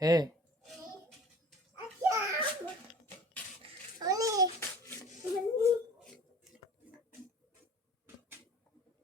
है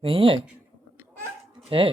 नहीं है? है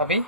अभी?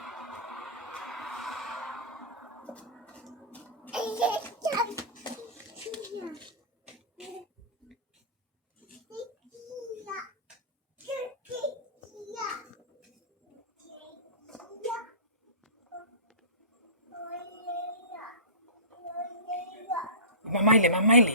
Mamaile, mamaile,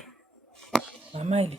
mamaile.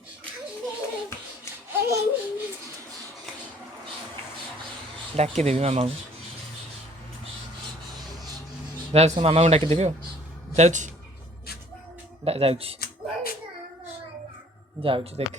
डाकी देवी मामा को जाऊँ मामा को डाकी देवी जाऊँची जाऊँची जाऊँची देख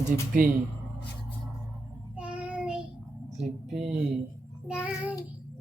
जिब्बी जिब्बी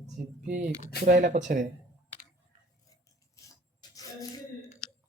जिब्बी कुकुर आइला पछरे